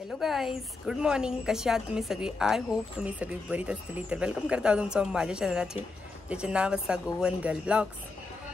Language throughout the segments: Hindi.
Hello guys, good morning. कशी आहात तुम्ही सगळी? आय होप तुम्ही सगळी बरीच असतली. तर वेलकम करता तुमचं माझ्या चॅनलाचे, ज्याचे नाव असा गोवन गर्ल ब्लॉग्स.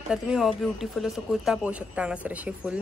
तर तुम्ही हो ब्युटिफुल असं कुर्ता पाहू शकता. हांगासर अशी फुल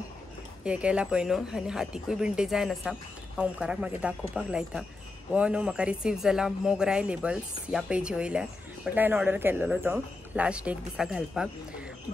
हे केला पळय आणि हातीकूय बीन डिझायन असा. ओमकाराक मागे दाखोवपाक लायता. हो न्हू म्हाका रिसीव जाला मोगराय लेबल्स ह्या पेजी वयल्यान. म्हटल्यार हांवें ऑर्डर केल्लो तो लास्ट एक दिसा घालपाक.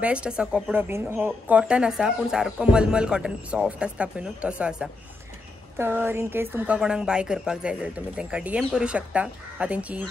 बेस्ट असा कपडो बीन हो कॉटन असा, पूण सारको मलमल कॉटन सॉफ्ट असता पळय न्हू तसो असा. तर इन केस तुमकां कोणाक बाय करपाक जाय जाल्यार तुम्ही तांकां DM करू शकता. हांव तेंची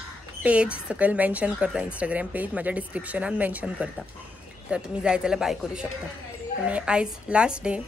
पेज सकयल मेन्शन करता, इंस्टाग्राम पेज म्हाज्या डिस्क्रिप्शनान मेन्शन करता. तर तुम्ही जाय जाल्यार बाय करू शकता. आनी आयज लास्ट डे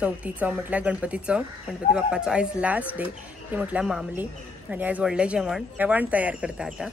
चवथीचो म्हटल्यार गणपती बाप्पाचो आयज लास्ट डे ती म्हटल्यार मामली. आनी आयज व्हडलें जेवण तयार करता आतां.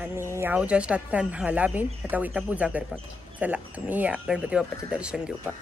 आनी हांव जस्ट आतां न्हाला बीन आतां वयता पुजा करपाक. चला तुम्ही या गणपती बाप्पाचें दर्शन घेवपाक.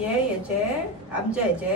याचे आमच्या याचे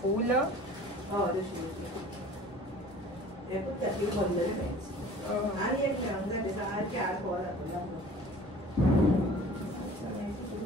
फूल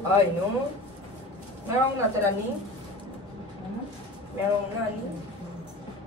हय न्हू मेळोंक ना तर आनी मेळोंक ना आनी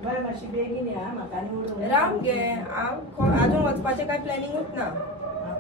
मातशी बेगीन या म्हाका आनी राव गे. हांव आजून वचपाचें कांय प्लॅनिंगूच ना.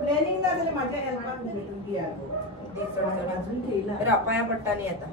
प्लॅनिंग ना जाल्यार म्हाज्या हेल्पाक भेटून दिया अजून थेयला राव पांयां पडटा न्ही आतां.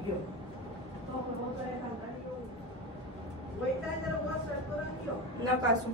वयताय जाल्यार वच करून यो नाका आसूं.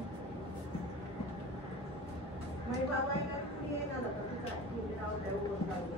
मागीर बाबा येयल्यार कुडी येयना जाता तुका रावता वच रावता.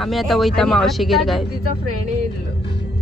आम्ही आता वयता मावशेगेर गाय. तिचा फ्रेंड येयल्लो.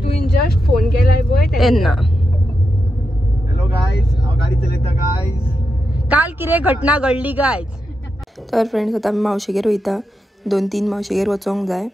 तुवें जस्ट फोन केलाय पळय तेन्ना. हॅलो गाईज, हांव गाडी चलयता गाईज. काल कितें घटना घडली गायज. तर फ्रेंड्स आता आमी मावशेगेर वयता. 2-3 मावशेगेर वचोंक जाय.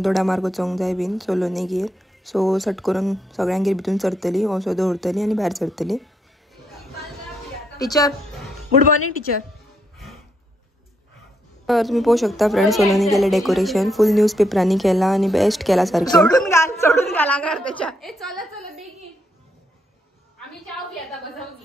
दोडामार्ग वचोंक जाय बीन सोलोनेगेर. सो सट करून सगळ्यांगेर भितून सरतली, असो दवरतली आनी भायर सरतली. Teacher, good morning teacher. तर तुम्ही पाहू शकता फ्रेंड्स, सोलोनी केलं डेकोरेशन फुल न्यूजपेपरांनी केला आणि बेस्ट केला सारखं. सोडून घाल आंगार त्याच्या.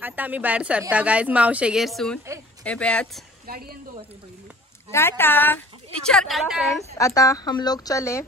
आता आम्ही बाहेर सरता गायज मावशेगेर सून. हे पयाच टाटा टीचर टाटा. फ्रेंड्स आता हम लोग चले.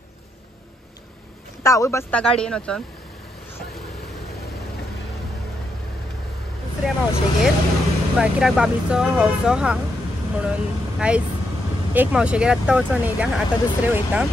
तावय बसता गाडयेन वचून दुसऱ्या मावशेगेर. कित्याक बाबीचो हवसो हा म्हणून आयज एक मावशेगेर आत्ता वचून येयल्या. आता दुसरे वयता.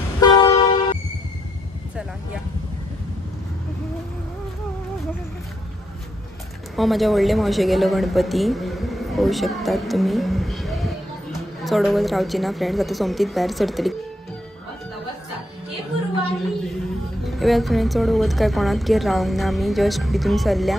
चला या. हो माझ्या व्हडले मावशेगेलो गणपती पळोवू शकतात तुम्ही. चड वगत रावची ना फ्रेंड्स. आता सोमतीत भायर सरतली. फ्रेंड्स चड वगत काय कोणातगेर रावंक ना. आमी जस्ट भितून सरल्या.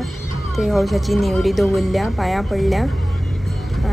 ते हौशाची नेवरी दवरल्या, पांयां पडल्या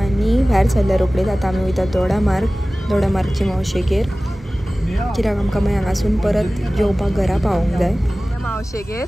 आनी भायर सरल्या रोखडेच. आता आमी वयता दोडामार्गची मावशेगेर. कित्याक आमकां मागीर हांगासून परत जेवपाक घरा पावोंक जाय. मावशेगेर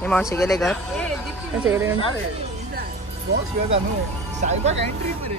हे मावशे गेले घर.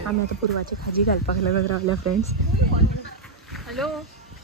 आम्ही आता पूर्वाची खाजी घालपाक लागत रावल्या फ्रेंड्स. हॅलो,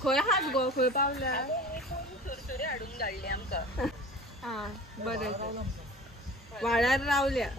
खंय आहात गो? खंय पावल्या? हाडून धाडली आमकां. हा बरें, वाड्यार रावल्या.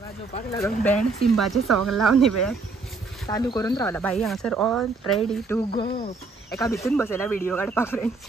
वाजोवपाक लागून बँड सिंबाचे सॉंग लावनी बँड चालू करून रावला. बाई हांगासर ऑल रेडी टू गो. एका भितून बसयला व्हिडिओ काडपाक फ्रेंड्स.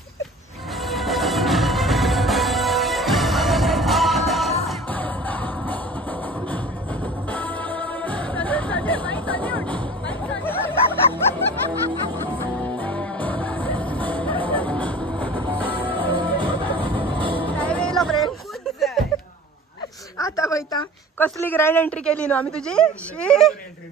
वयता कसली ग्रँड एंट्री केली न्हू आम्ही तुझी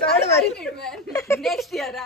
चढ बरी नेक्स्ट इयर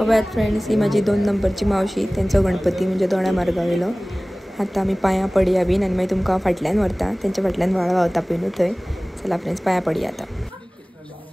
अव्यात फ्रेंड्स ही माझी 2 नंबरची मावशी त्यांचा गणपती म्हणजे दोण्या मार्गावेलो आता आम्ही पाया पडया बीन आणि मागीर तुमकां फाटल्यान व्हरता त्यांच्या फाटल्यान व्हाळ व्हांवता पळय न्हू थंय चला फ्रेंड्स पाया पडया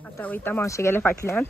आता वयता मावशी गेले फाटल्यान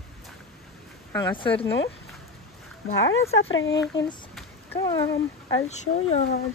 हांगासर न्हू व्हाळ आसा friends come I show you all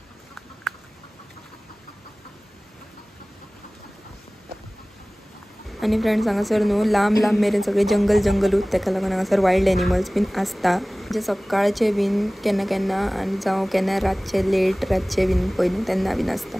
आणि फ्रेंड्स हांगासर न्हू लांब लांब मेरेन सगळे जंगलूच ताका लागून हांगासर वायल्ड एनिमल्स बीन आसता म्हणजे सकाळचे बीन केन्ना केन्ना आनी जावं केन्ना रातचे लेट रातचे बीन पळय न्हू तेन्ना बीन आसता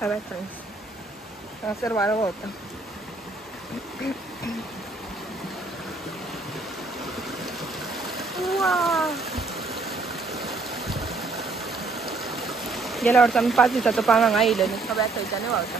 हवे फ्रेंड्स हांगासर वारो व्हांवता गेल्या वर्सा आमी 5 दिसाचो पांग हांगा येयलो न्ही सगळ्या थंयच्यानूय व्हांवता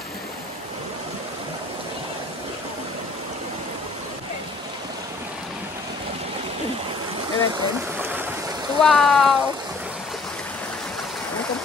वाव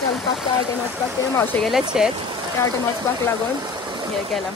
चलपाक त्या वाटेन वचपाक ते मावशे गेले शेत त्या वाटेन वचपाक लागून हे केला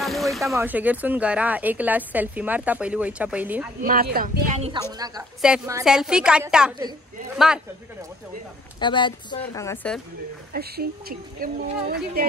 आम्ही वयता मावशेगेरसून घरा एक लास्ट सेल्फी मारता पयली वयच्या पयली मारता ते आणि सांगू नाका सेल्फी काढता मार हांगासर अशी चिक्क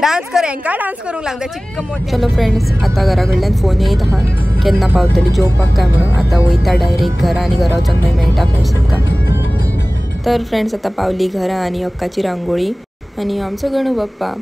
डान्स कर हेंका डान्स करूंक लागता चिक्क मोठी चलो फ्रेंड्स आता घरा कडल्यान फोन येत आहा केन्ना पावतली जेवपाक काय म्हणून आता वयता डायरेक्ट घरा आणि घरा वचोंक मागीर मेळटा फ्रेंड्स तुमकां तर फ्रेंड्स आता पावली घरा आणि अक्काची रांगोळी आणि आमचो गणू बाप्पा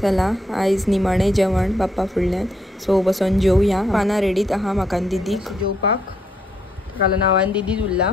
चला आयज निमाणे जेवण बाप्पा फुडल्यान सो बसून जेवया पाना रेडीत आहा म्हाका दिदीक जेवपाक ताका नांवान दिदी उरला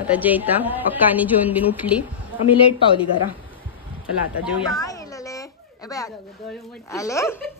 आता जेयता अक्का आनी जेवन बीन उठली आमी लेट पावली घरा चला आता जेवया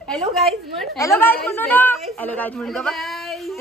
हॅलो गाईज हॅलो गाईज म्हणून हॅलो गाईज म्हणून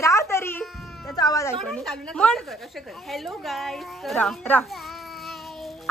राव तरी त्याचा आवाज ऐकून हॅलो गाईज राव राव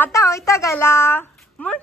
आता वयता गेला म्हण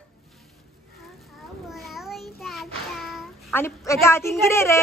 आणि त्याच्या हातीन किती रे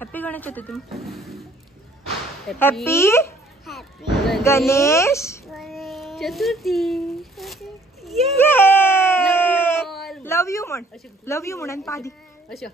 happy Ganesh Chaturthi happy Ganesh Chaturthi love you म्हण लव यू म्हण पादी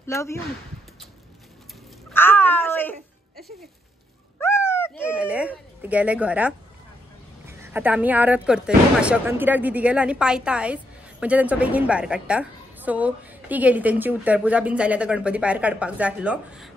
लव यू ते गेले घरा आता आम्ही आरत करतली माशकान कित्याक दिदी गेलो आणि पायता आयज म्हणजे त्यांचो बेगीन भायर काडटा सो ती गेली त्यांची उत्तर पुजा बीन जाली आता गणपती भायर काडपाक जाय आसलो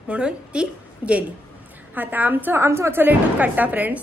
म्हणून ती गेली आता आमचो मातसो लेटूच काडटा फ्रेंड्स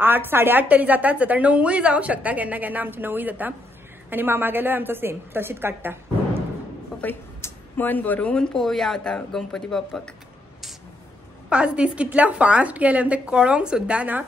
8 8:30 तरी जातात 9 जावं शकता केन्ना केन्ना आमचे 9 जाता आणि मामा गेलो आमचो सेम तशीच काडटा पपय मन भरून पळोवया आता गणपती बाप्पाक 5 दीस कितल्या फास्ट गेले ते कळोंक सुद्दां ना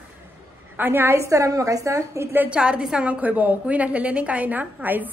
आणि आयज तर आमी म्हाका दिसता इतले 4 दीस हांगा खंय भोंवकूय नासलेले न्ही कांय ना आयज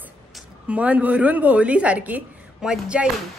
मन भरून भोवली सारकी मज्जा येयली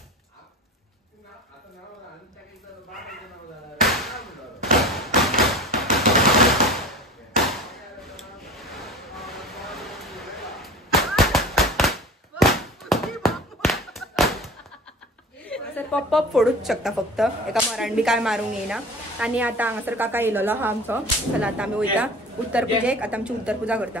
पॉप फोडूच शकता फक्त एका मरान बी काय मारूंक येना आणि आता हांगासर काका येयलो हा आमचो चला आता आमी वयता उत्तर पुजेक आता आमची उत्तर पुजा करता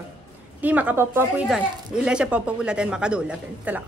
ती म्हाका पप्पापूय जाय इल्लेशे पप्पाप उरला तेन्ना म्हाका दवरला फ्रेंड चला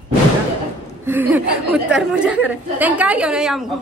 उत्तर पुजा कर तेंकां घेवन या आमकां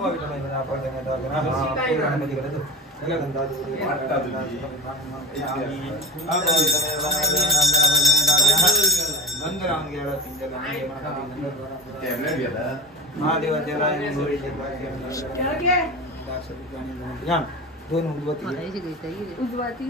दोन उजवाती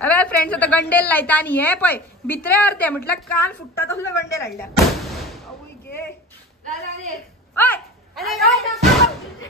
अरे फ्रेंड्स आता गंडेल लायता आणि हे पय भित्रे अर्धे म्हटलं कान फुटता तसलं गंडेल हाडल्या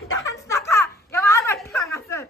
डान्स नका सर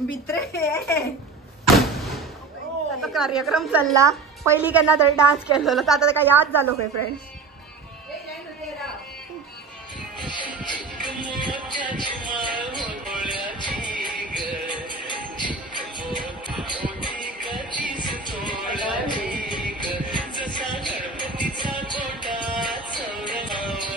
भित्रे आता कार्यक्रम चालला पहिली केन्ना तरी डान्स केलेलो तर आता ताका याद झालो खंय फ्रेंड्स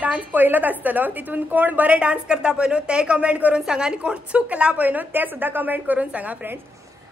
डान्स पहिलोच असतलो तिथून कोण बरे डान्स करता पळय न्हू ते कमेंट करून सांगा आणि कोण चुकला पळय न्हू ते सुद्धा कमेंट करून सांगा फ्रेंड्स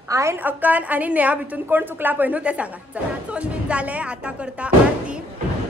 आयन अकान आणि नेहा भितून कोण चुकला पळय न्हू ते सांगा चला नाचोन बीन जाले आता करता आरती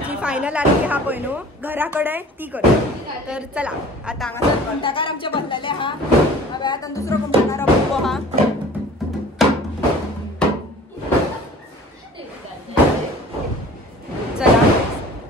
जी फायनल आरती हा पळय न्हू घराकडे ती करता तर चला आता हांगासर घंटाकार आमचे बसलेले हा हांवें आतां दुसरो घंटाकार बघो हा चला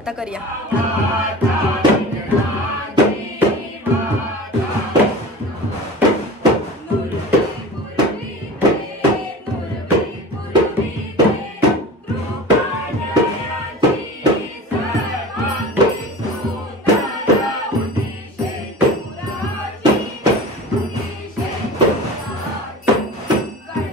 आता करूया